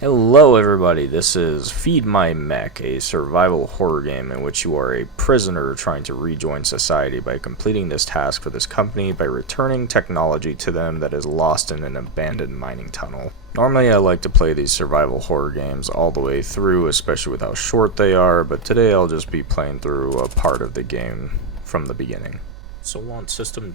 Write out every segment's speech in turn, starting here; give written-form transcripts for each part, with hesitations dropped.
Hello everybody, this is Feed My Mech, a survival horror game in which you are a prisoner trying to rejoin society by completing this task for this company by returning technology to them that is lost in an abandoned mining tunnel. Normally I like to play these survival horror games all the way through, especially with how short they are, but today I'll just be playing through a part of the game from the beginning. Solon System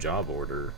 Job Order.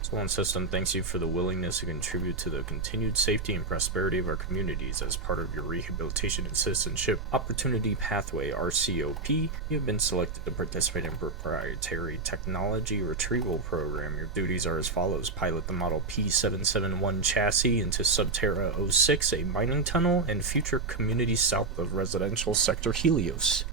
Solon System thanks you for the willingness to contribute to the continued safety and prosperity of our communities as part of your Rehabilitation and Citizenship Opportunity Pathway (RCOP). You have been selected to participate in proprietary technology retrieval program. Your duties are as follows: pilot the model P771 chassis into Subterra 06, a mining tunnel, and future communities south of residential sector Helios.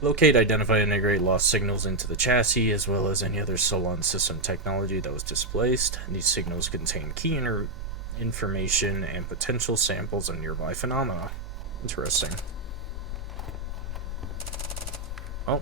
Locate, identify, and integrate lost signals into the chassis, as well as any other Solon System technology that was displaced. These signals contain key information and potential samples of nearby phenomena. Interesting. Well,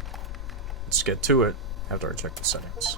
let's get to it after I check the settings.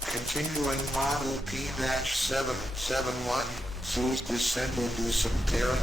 Continuing model P-771, please descend into Subterra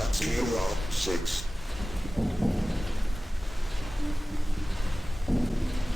06.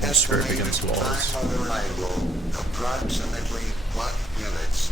Estimated time of arrival, approximately 1 minute.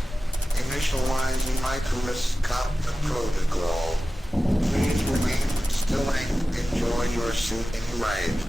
Initializing microscope protocol. Please remain still and enjoy your soothing ride.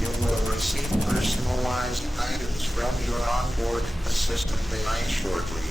You will receive personalized items from your onboard assistant AI shortly.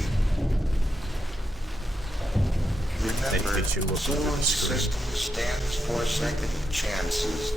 Remember, Solon System stands for second chances.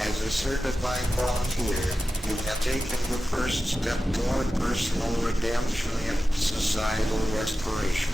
As a certified volunteer, you have taken the first step toward personal redemption and societal restoration.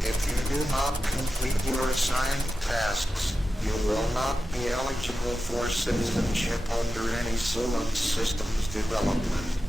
If you do not complete your assigned tasks, you will not be eligible for citizenship under any Solon Systems development.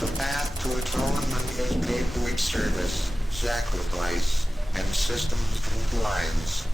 The path to atonement is paid service, sacrifice, and systems compliance.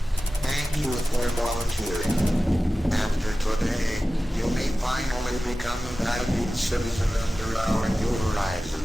Thank you for volunteering. After today, you may finally become a valued citizen under our new horizon.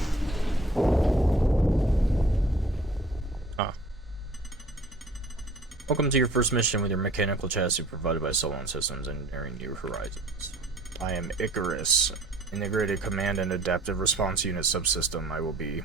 Welcome to your first mission with your mechanical chassis provided by Solon Systems Engineering New Horizons. I am Icarus, Integrated Command and Adaptive Response Unit Subsystem. I will be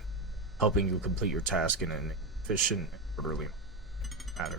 helping you complete your task in an efficient and orderly manner.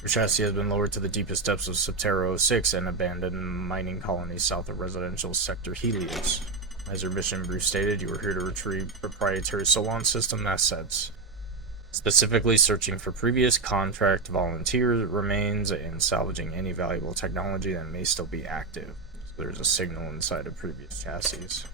Your chassis has been lowered to the deepest depths of Subterra 06, an abandoned mining colony south of residential sector Helios. As your mission brief stated, you are here to retrieve proprietary Solon System assets, specifically searching for previous contract volunteer remains and salvaging any valuable technology that may still be active. So there's a signal inside of previous chassis.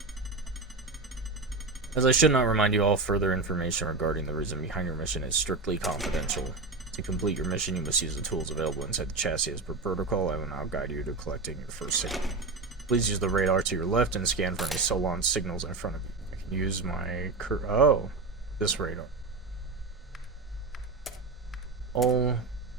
As I should not remind you, all further information regarding the reason behind your mission is strictly confidential. To complete your mission, you must use the tools available inside the chassis as per protocol. I will now guide you to collecting your first signal. Please use the radar to your left and scan for any Solon signals in front of you. I can use my this radar.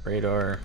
Radar,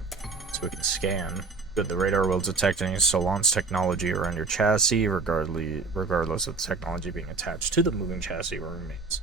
so we can scan. Good, the radar will detect any Solon's technology around your chassis, regardless of the technology being attached to the moving chassis or remains.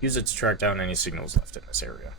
Use it to track down any signals left in this area.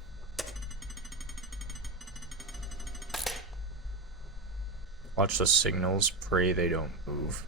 Watch the signals, pray they don't move.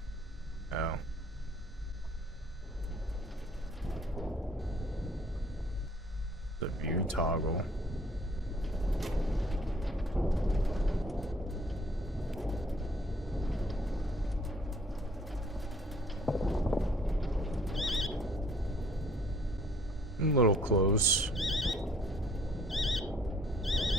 Oh. The view toggle. A little close.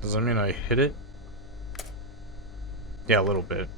Does that mean I hit it? Yeah, a little bit.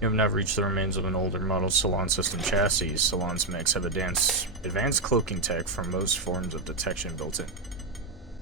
You have now reached the remains of an older model Solon System chassis. Solon's mechs have advanced cloaking tech from most forms of detection built in.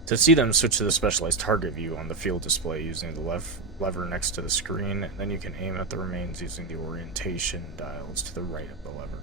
To see them, switch to the specialized target view on the field display using the left lever next to the screen, and then you can aim at the remains using the orientation dials to the right of the lever.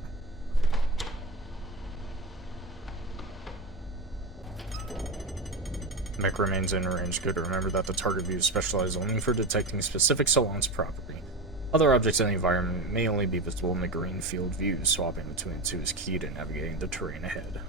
Mech remains in range. Good to remember that the target view is specialized only for detecting specific Solon's property. Other objects in the environment may only be visible in the green field view. Swapping between the two is key to navigating the terrain ahead.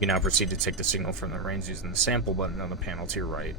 You now proceed to take the signal from the remains using the sample button on the panel to your right.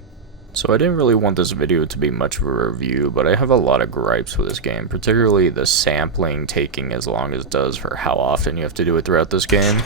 So I didn't really want this video to be much of a review, but I have a lot of gripes with this game, particularly the sampling taking as long as it does for how often you have to do it throughout this game.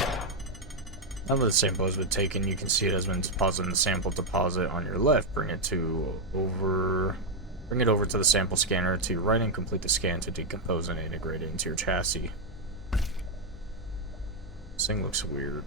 Now that the sample has been taken, you can see it has been deposited in the sample deposit on your left. Bring it over to the sample scanner to your right and complete the scan to decompose and integrate it into your chassis. This thing looks weird.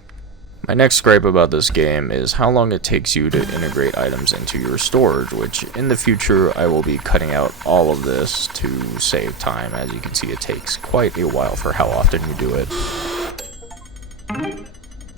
My next gripe about this game is how long it takes you to integrate items into your storage, which in the future I will be cutting out all of this to save time. As you can see, it takes quite a while for how often you do it.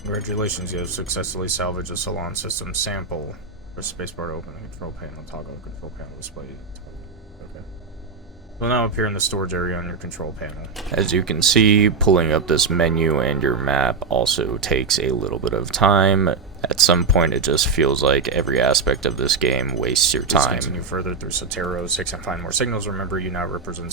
Congratulations, you have successfully salvaged a Solon system sample. Press spacebar to open the control panel, toggle the control panel display. Okay. It will now appear in the storage area on your control panel. As you can see, pulling up this menu and your map also takes a little bit of time. At some point, it just feels like every aspect of this game wastes your time. Please continue further through Subterra 6 and find more signals. Remember, you now represent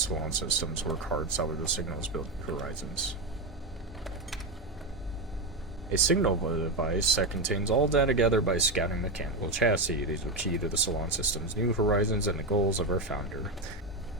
Solon systems. Work hard, salvage the signals, build horizons. A signal device that contains all data gathered by scouting mechanical chassis. These are key to the Solon system's new horizons and the goals of our founder.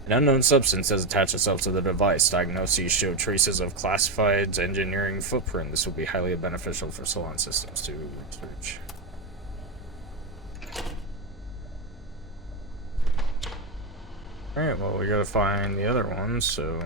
An unknown substance has attached itself to the device. Diagnoses show traces of classified engineering footprint. This will be highly beneficial for Solon systems to research. Alright, well, we gotta find the other one, so...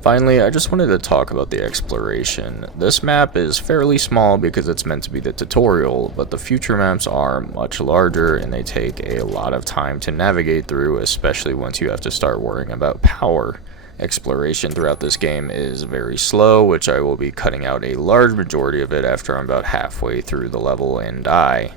Finally, I just wanted to talk about the exploration. This map is fairly small because it's meant to be the tutorial, but the future maps are much larger and they take a lot of time to navigate through, especially once you have to start worrying about power. Exploration throughout this game is very slow, which I will be cutting out a large majority of it after I'm about halfway through the level and die.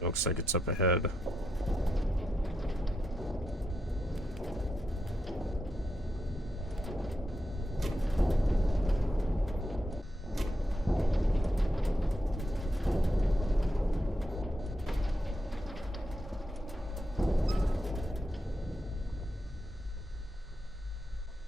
Looks like it's up ahead.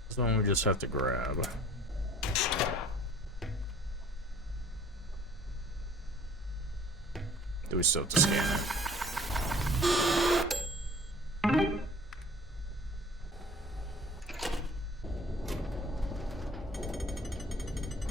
This one we just have to grab. Do we still have to scan it?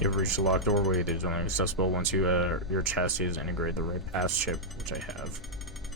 You've reached the locked doorway. It is only accessible once your chassis is integrated the right pass chip, which I have.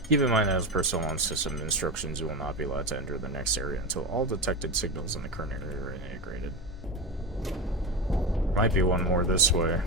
Keep in mind that as per Solon system instructions, you will not be allowed to enter the next area until all detected signals in the current area are integrated. Might be one more this way.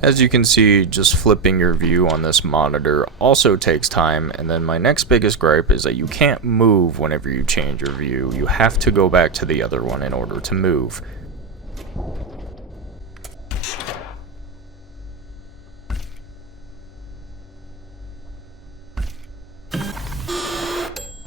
As you can see, just flipping your view on this monitor also takes time, and then my next biggest gripe is that you can't move whenever you change your view. You have to go back to the other one in order to move.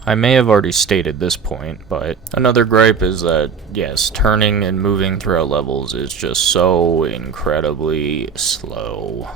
I may have already stated this point, but another gripe is that, yes, turning and moving throughout levels is just so incredibly slow.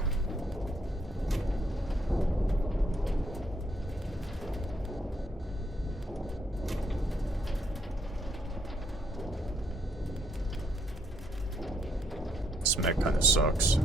This mech kinda sucks.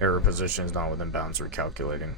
Error position is not within bounds. Recalculating.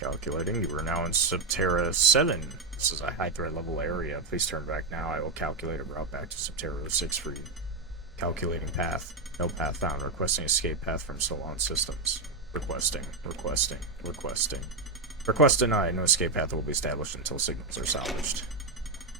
Calculating. You are now in Subterra 7. This is a high threat level area. Please turn back now. I will calculate a route back to Subterra 6 for you. Calculating path. No path found. Requesting escape path from Solon systems. Requesting. Request denied. No escape path will be established until signals are salvaged.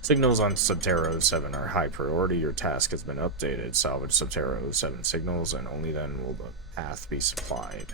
Signals on Subterra 07 are high priority. Your task has been updated. Salvage Subterra 07 signals, and only then will the path be supplied.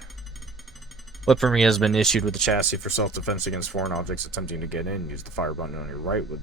Flip permit has been issued with the chassis for self-defense against foreign objects attempting to get in. Use the fire button on your right with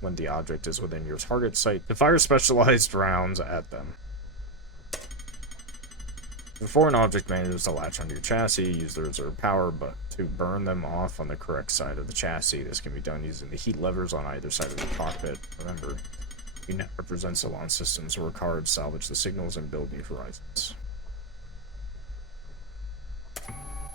when the object is within your target site to fire specialized rounds at them. If a foreign object manages to latch onto your chassis, use the reserve power but to burn them off on the correct side of the chassis. This can be done using the heat levers on either side of the cockpit. Remember, KeineGnade represents the launch systems. Work hard, salvage the signals, and build new horizons.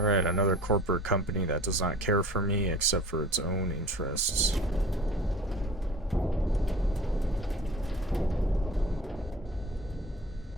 Alright, another corporate company that does not care for me except for its own interests.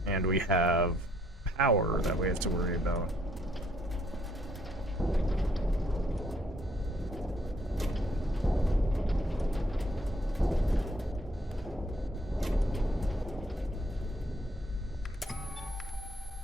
And we have power that we have to worry about.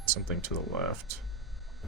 Something to the left.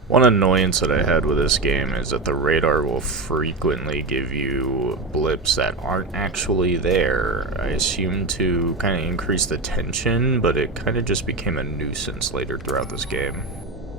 One annoyance that I had with this game is that the radar will frequently give you blips that aren't actually there. I assume to kind of increase the tension, but it kind of just became a nuisance later throughout this game.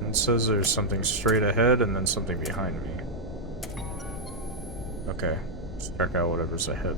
It says there's something straight ahead and then something behind me. Okay, let's check out whatever's ahead.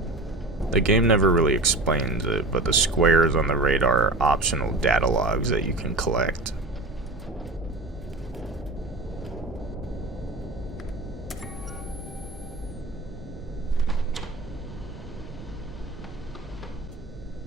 The game never really explains it, but the squares on the radar are optional data logs that you can collect.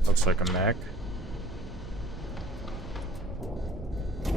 Looks like a mech. A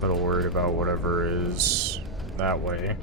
little worried about whatever is that way.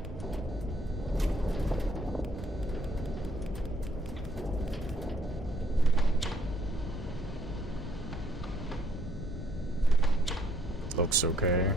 Looks okay.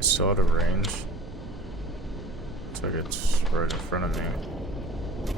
Still out of range. Looks like it's right in front of me.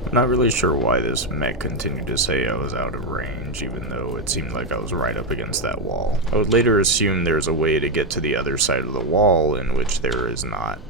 I'm not really sure why this mech continued to say I was out of range, even though it seemed like I was right up against that wall. I would later assume there's a way to get to the other side of the wall, in which there is not.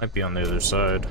Might be on the other side.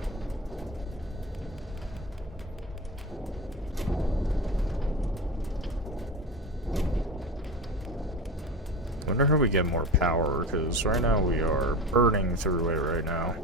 Wonder how we get more power, because right now we are burning through it right now.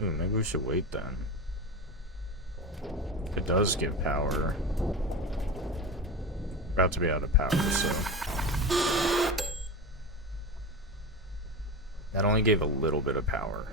Ooh, maybe we should wait then. It does give power. About to be out of power, so. That only gave a little bit of power.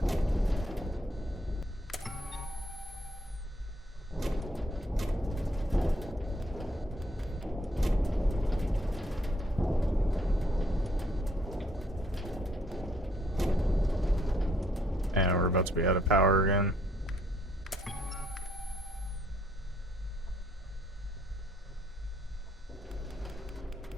And we're about to be out of power again.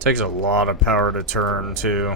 Takes a lot of power to turn, too.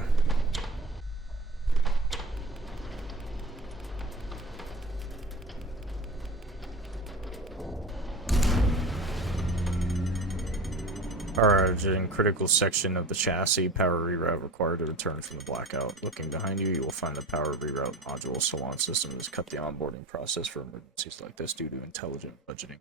Alright, in critical section of the chassis, power reroute required to return from the blackout. Looking behind you, you will find the power reroute module. Salon system has cut the onboarding process for emergencies like this due to intelligent budgeting.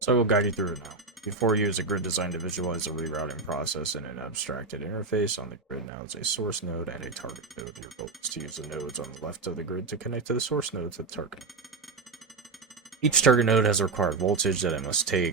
So I will guide you through it now. Before you is a grid designed to visualize the rerouting process in an abstracted interface. On the grid now is a source node and a target node. Your goal is to use the nodes on the left of the grid to connect to the source node to the target. Each target node has a required voltage that it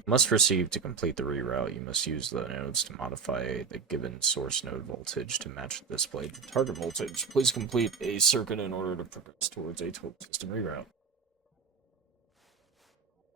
must receive to complete the reroute. You must use the nodes to modify the given source node voltage to match the displayed target voltage. Please complete a circuit in order to progress towards a total system reroute.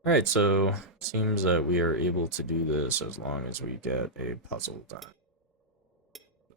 Alright, so seems that we are able to do this as long as we get a puzzle done.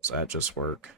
Does that just work?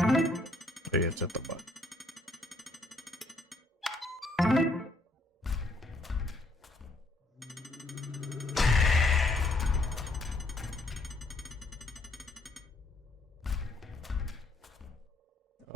Maybe it's at the button.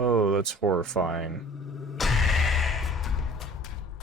Oh, that's horrifying.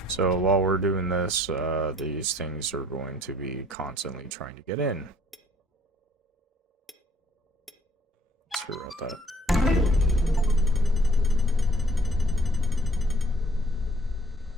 So while we're doing this, these things are going to be constantly trying to get in. Screw about that.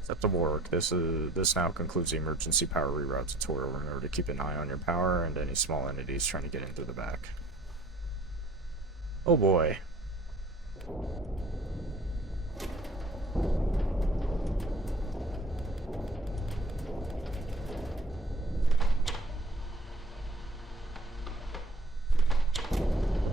Acceptable work. This now concludes the emergency power reroute tutorial. Remember to keep an eye on your power and any small entities trying to get in through the back. Oh boy.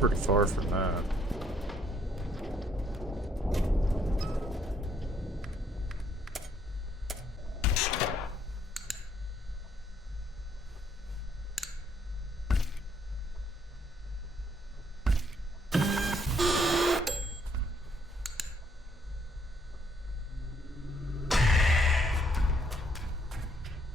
Pretty far from that.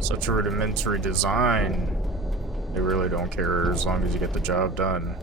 Such a rudimentary design. They really don't care as long as you get the job done.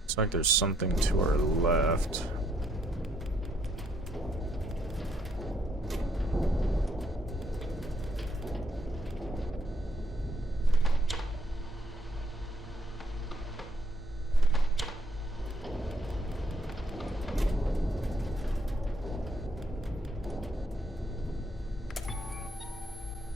Looks like there's something to our left.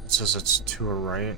It says it's to our right.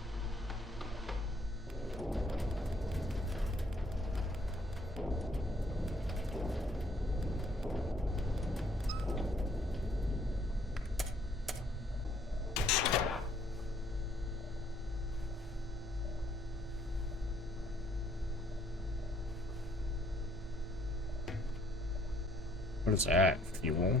What is that? Fuel?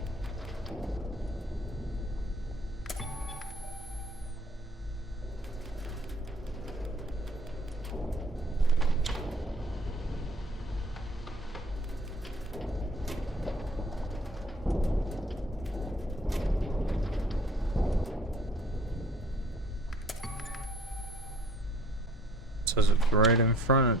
Says it's right in front.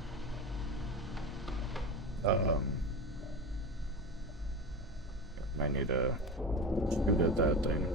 Might need to shoot at that thing.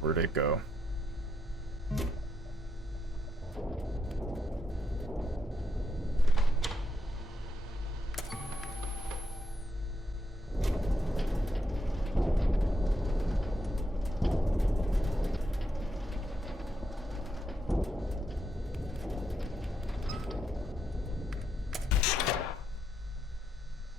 Where'd it go?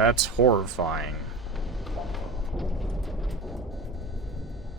That's horrifying.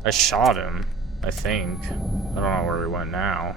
I shot him, I think. I don't know where he went now.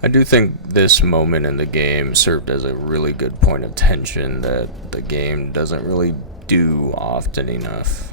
I do think this moment in the game served as a really good point of tension that the game doesn't really do often enough.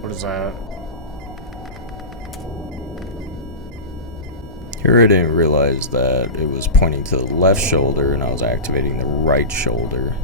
What is that? Here I didn't realize that it was pointing to the left shoulder and I was activating the right shoulder.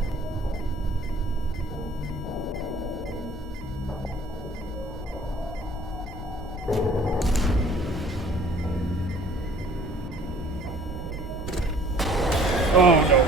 Oh no.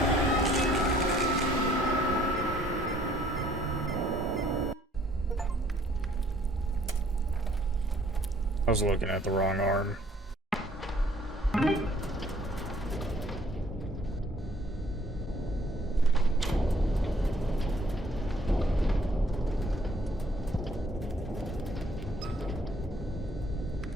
I was looking at the wrong arm.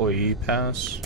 Employee pass.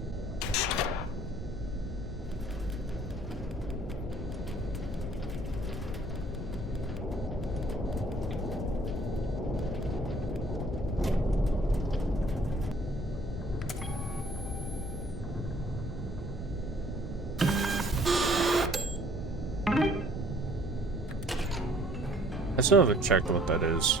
I still haven't checked what that is.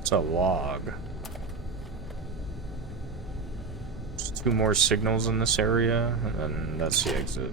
It's a log. There's 2 more signals in this area, and then that's the exit.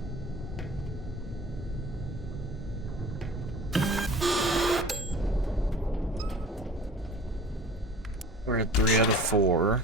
We're at 3 out of 4.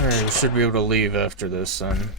Alright, we should be able to leave after this then.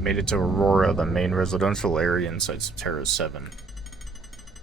Made it to Aurora, the main residential area inside Subterra 7.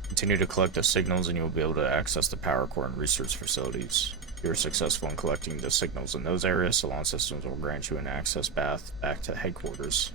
Continue to collect the signals and you will be able to access the power core and research facilities. you're successful in collecting the signals in those areas, Salon Systems will grant you an access path back to headquarters.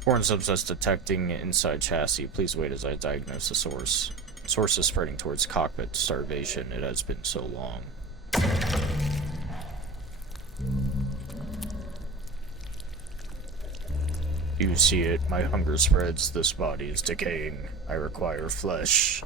Foreign subsets detecting inside chassis. Please wait as I diagnose the source. Source is spreading towards cockpit starvation. It has been so long. You see it. My hunger spreads. This body is decaying. I require flesh.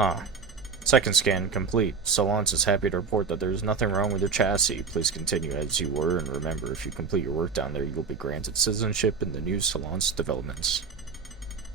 Ah. Second scan complete. Solance is happy to report that there is nothing wrong with your chassis. Please continue as you were, and remember, if you complete your work down there, you will be granted citizenship in the new Solance developments.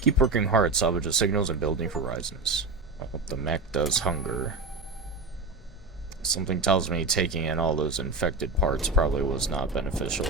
Keep working hard, salvage the signals, and build new horizons. I hope the mech does hunger. Something tells me taking in all those infected parts probably was not beneficial.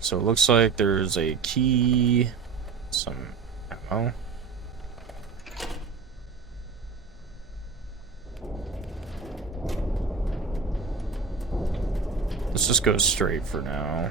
So it looks like there's a key, some ammo. Let's just go straight for now.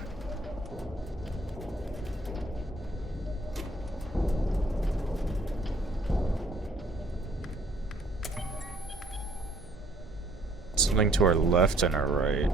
Something to our left and our right.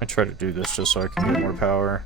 I try to do this just so I can get more power.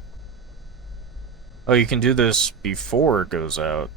Oh, you can do this before it goes out.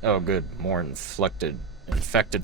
Oh, good. More infected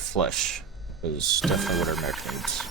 flesh is definitely what our mech needs.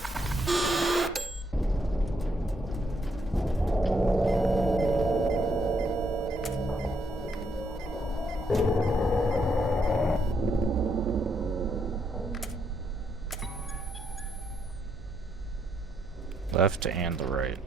Left and the right.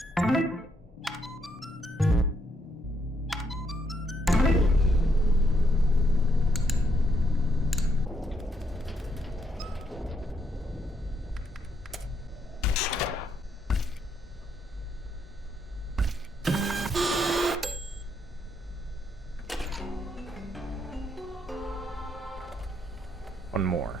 One more.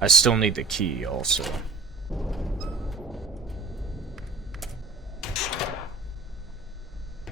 I still need the key also.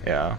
Yeah.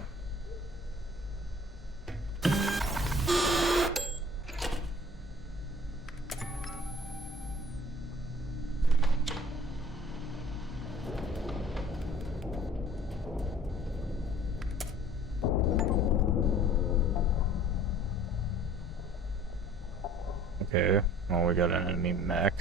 Okay, well, we got an enemy mech.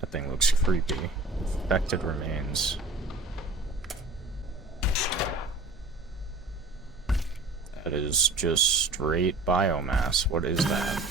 That thing looks creepy. Infected remains. That is just straight biomass. What is that?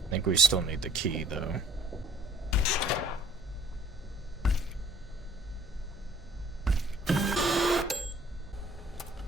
I think we still need the key, though.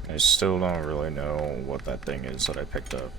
I still don't really know what that thing is that I picked up.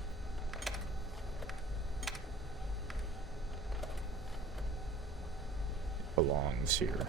It belongs here.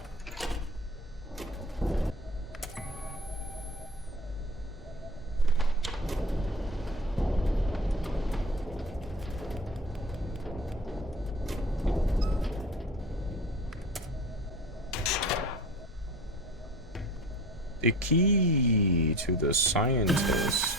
The key to the scientist.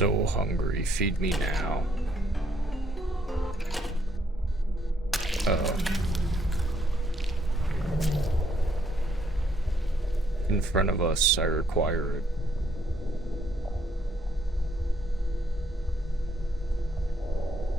so hungry. Feed me now. In front of us, I require it.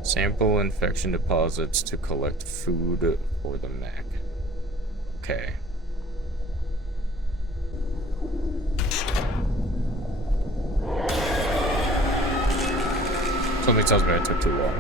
Sample infection deposits to collect food for the mech. Okay. Something tells me I took too long.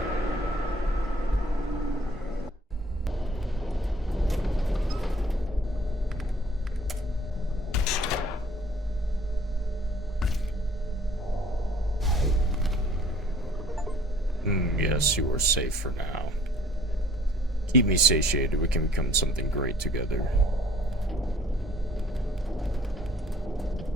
Yes, you are safe for now. Keep me satiated, we can become something great together.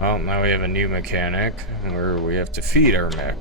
Well, now we have a new mechanic, where we have to feed our mech.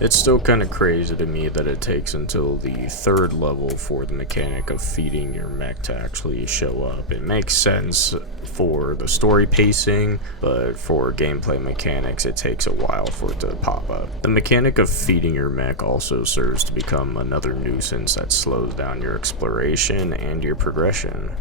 It's still kind of crazy to me that it takes until the 3rd level for the mechanic of feeding your mech to actually show up. It makes sense for the story pacing, but for gameplay mechanics, it takes a while for it to pop up. The mechanic of feeding your mech also serves to become another nuisance that slows down your exploration and your progression.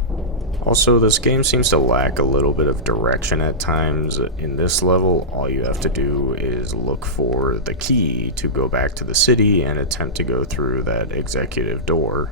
Also, this game seems to lack a little bit of direction at times. In this level, all you have to do is look for the key to go back to the city and attempt to go through that executive door.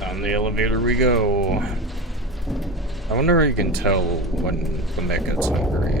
Down the elevator we go. I wonder how you can tell when the mech gets hungry.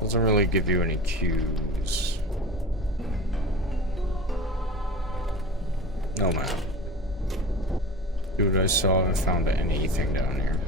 Doesn't really give you any cues. No map. Dude, I still haven't found anything down here.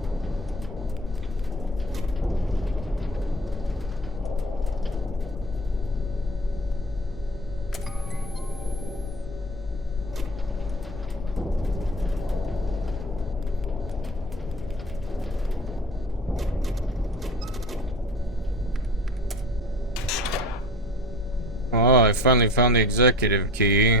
Oh, I finally found the executive key.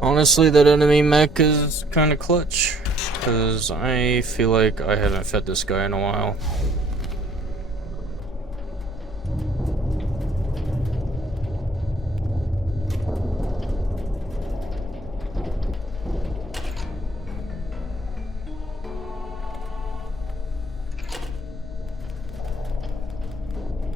Honestly, that enemy mech is kind of clutch, because I feel like I haven't fed this guy in a while.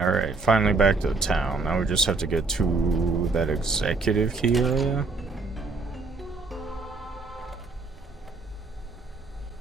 Alright, finally back to the town. Now we just have to get to that executive key area.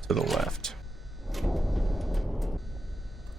To the left.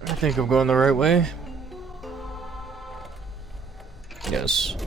I think I'm going the right way. Yes.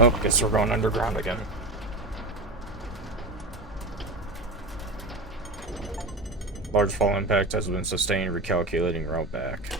Oh, guess we're going underground again. Large fall impact has been sustained, recalculating route back.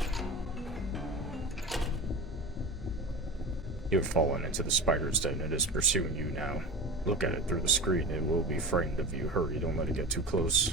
You have fallen into the spider's den. It is pursuing you now. Look at it through the screen. It will be frightened of you. Hurry, don't let it get too close.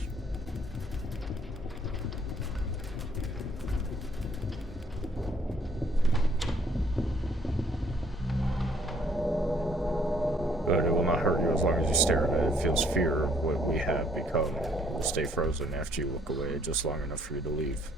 But it will not hurt you as long as you stare at it. It feels fear of what we have become. Stay frozen after you look away just long enough for you to leave.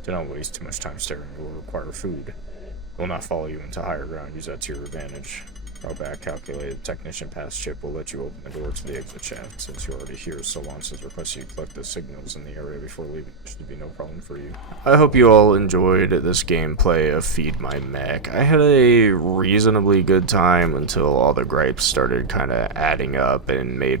Do not waste too much time staring. It will require food. It will not follow you into higher ground. Use that to your advantage. Route back, calculated. Technician pass chip will let you open the door to the exit shaft. Since you're already here, so long says request you collect the signals in the area before leaving. It should be no problem for you. I hope you all enjoyed this gameplay of Feed My Mech. I had a reasonably good time until all the gripes started kind of adding up and made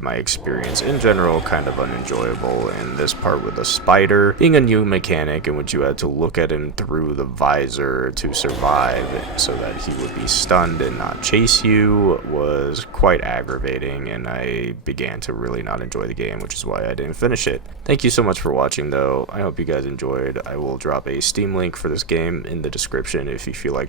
my experience in general kind of unenjoyable. And this part with the spider being a new mechanic in which you had to look at him through the visor to survive so that he would be stunned and not chase you was quite aggravating, and I began to really not enjoy the game, which is why I didn't finish it. Thank you so much for watching though. I hope you guys enjoyed. I will drop a Steam link for this game in the description if you feel like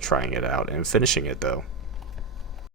trying it out and finishing it though.